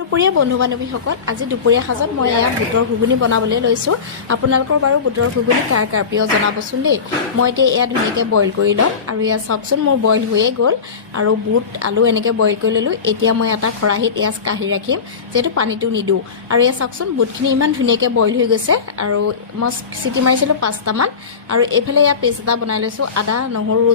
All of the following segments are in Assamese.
দুপৰীয়া বন্ধু বান্ধৱীসকল আজি দুপৰীয়া সাজত মই এয়া বুটৰ ঘুগুনি বনাবলৈ লৈছোঁ। আপোনালোকৰ বাৰু বুটৰ ঘুগুনি কাৰ কাৰ প্ৰিয় জনাবচোন দেই। মই এতিয়া এয়া ধুনীয়াকৈ বইল কৰি ল'ম আৰু এয়া চাওকচোন মোৰ বইল হৈয়ে গ'ল আৰু বুট আলু এনেকৈ বইল কৰি ল'লোঁ। এতিয়া মই এটা খৰাহিত এয়া কাঢ়ি ৰাখিম যিহেতু পানীটো নিদিওঁ। আৰু এয়া চাওকচোন বুটখিনি ইমান ধুনীয়াকৈ বইল হৈ গৈছে আৰু মই চিটি মাৰিছিলোঁ 5টামান। আৰু এইফালে এয়া পেষ্ট এটা বনাই লৈছোঁ, আদা নহৰু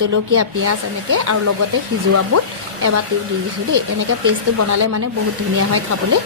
জলকীয়া পিঁয়াজ এনেকৈ আৰু লগতে সিজোৱা বুট এবাটিও দি দিছোঁ দেই। এনেকৈ পেষ্টটো বনালে মানে বহুত ধুনীয়া হয় খাবলৈ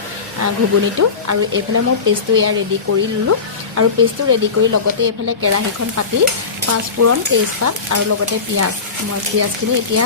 ঘুগুনিটো। আৰু এইফালে মই পেষ্টটো এয়া ৰেডি কৰি ল'লোঁ আৰু পেষ্টটো ৰেডি কৰি লগতে এইফালে কেৰাহীখন পাতি পাঁচফোৰণ তেজপাত আৰু লগতে পিঁয়াজ, মই পিঁয়াজখিনি এতিয়া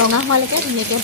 ৰঙা হোৱালৈকে ধুনীয়াকৈ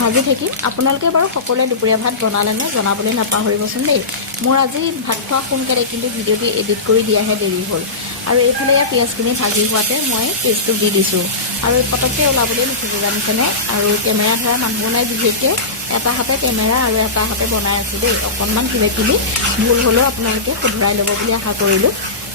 ভাজি থাকিম। আপোনালোকে বাৰু সকলোৱে দুপৰীয়া ভাত বনালেনে জনাবলৈ নাপাহৰিবচোন দেই। মোৰ আজি ভাত খোৱা সোনকালে, কিন্তু ভিডিঅ'টো এডিট কৰি দিয়াহে দেৰি হ'ল। আৰু এইফালে এয়া পিঁয়াজখিনি ভাজি হোৱাতে মই পেষ্টটো দি দিছোঁ আৰু পটককৈ ওলাবলৈ নোখোজো জানিছেনে। আৰু কেমেৰা ধৰা মানুহো নাই, বিশেষকৈ এটা হাতে কেমেৰা আৰু এটা হাতে বনাই আছোঁ দেই। অকণমান কিবাকিবি ভুল হ'লেও আপোনালোকে শুধৰাই ল'ব বুলি আশা কৰিলোঁ।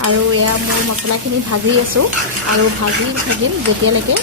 আৰু এয়া মোৰ মছলাখিনি ভাজি আছোঁ আৰু ভাজি থাকিম যেতিয়ালৈকে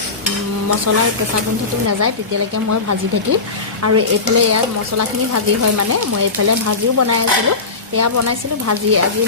মছলাৰ কেঁচা গোন্ধটো নাযায় তেতিয়ালৈকে মই ভাজি থাকিম। আৰু এইফালে ইয়াত মছলাখিনি ভাজি হয় মানে মই এইফালে ভাজিও বনাই আছিলোঁ। এয়া বনাইছিলোঁ ভাজি আজি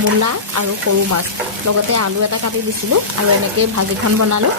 মূলা আৰু সৰু মাছ লগতে আলু এটা কাটি দিছিলোঁ আৰু এনেকৈ ভাজিখন বনালোঁ।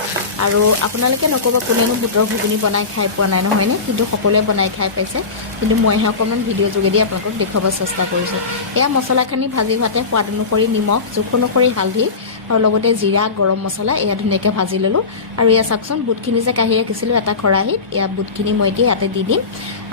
আৰু আপোনালোকে নক'ব কোনেনো বুটৰ ঘুগুনি বনাই খাই পোৱা নাই নহয়নে, কিন্তু সকলোৱে বনাই খাই পাইছে। কিন্তু মইহে অকণমান ভিডিঅ' যোগেদি আপোনালোকক দেখুৱাব চেষ্টা কৰিছোঁ। এয়া মছলাখিনি ভাজি হোৱাতে সোৱাদ অনুসৰি নিমখ, জোখ অনুসৰি হালধি আৰু লগতে জিৰা গৰম মছলা এয়া ধুনীয়াকৈ ভাজি ল'লোঁ। আৰু এয়া চাওকচোন বুটখিনি যে কাঢ়ি ৰাখিছিলোঁ এটা খৰাহিত, এয়া বুটখিনি মই এতিয়া ইয়াতে দি দিম।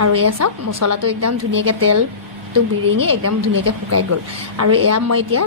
আৰু এয়া চাওক মছলাটো একদম ধুনীয়াকৈ তেলটো বিৰিঙি একদম ধুনীয়াকৈ শুকাই গ'ল। আৰু এয়া মই এতিয়া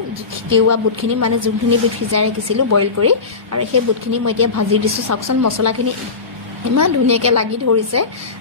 তিওৱা বুটখিনি মানে যোনখিনি বুট সিজাই ৰাখিছিলোঁ বইল কৰি, আৰু সেই বুটখিনি মই এতিয়া ভাজি দিছোঁ। চাওকচোন মছলাখিনি ইমান ধুনীয়াকৈ লাগি ধৰিছে।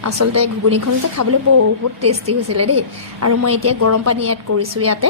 আচলতে ঘুগুনিখন যে খাবলৈ বহুত টেষ্টি হৈছিলে দেই। আৰু মই এতিয়া গৰম পানী এড কৰিছোঁ ইয়াতে।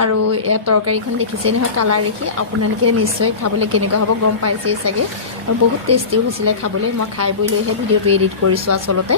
আৰু ইয়াত তৰকাৰীখন দেখিছেই নহয় কালাৰ দেখি, আপোনালোকে নিশ্চয় খাবলৈ কেনেকুৱা হ'ব গম পাইছেই চাগে। আৰু বহুত টেষ্টিও হৈছিলে খাবলৈ। মই খাই বৈ লৈহে ভিডিঅ'টো এডিট কৰিছোঁ আচলতে।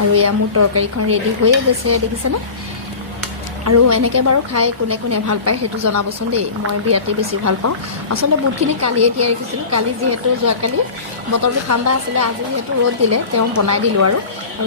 আৰু এয়া মোৰ তৰকাৰীখন ৰেডি হৈয়ে গৈছে দেখিছেনে। আৰু এনেকৈ বাৰু খাই কোনে কোনে ভাল পায় সেইটো জনাবচোন দেই। মই বিৰাটেই বেছি ভাল পাওঁ। আচলতে বুটখিনি কালিয়ে তিয়াই ৰাখিছিলোঁ। কালি যিহেতু যোৱাকালি বতৰটো ঠাণ্ডা আছিলে, আজি যিহেতু ৰ'দ দিলে তেওঁ বনাই দিলোঁ। আৰু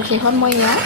সেইখন মই ইয়াৰ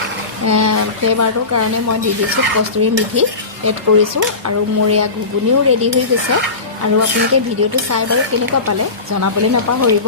ফ্লেভাৰটোৰ কাৰণে মই দি দিছোঁ কস্তুৰী মেথি এড কৰিছোঁ। আৰু মোৰ এয়া ঘুগুনিও ৰেডি হৈ গৈছে। আৰু আপোনালোকে ভিডিঅ'টো চাই বাৰু কেনেকুৱা পালে জনাবলৈ নাপাহৰিব।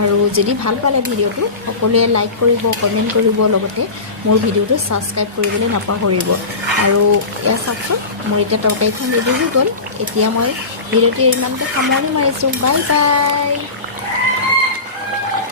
আৰু যদি ভাল পালে ভিডিঅ'টো সকলোৱে লাইক কৰিব, কমেণ্ট কৰিব, লগতে মোৰ ভিডিঅ'টো ছাবস্ক্ৰাইব কৰিবলৈ নাপাহৰিব। আৰু এয়া চাওকচোন মোৰ এতিয়া তৰকাৰীখন ৰেডি হৈ গ'ল। এতিয়া মই ভিডিঅ'টো ইমানতে সামৰণি মাৰিছোঁ। Bye bye.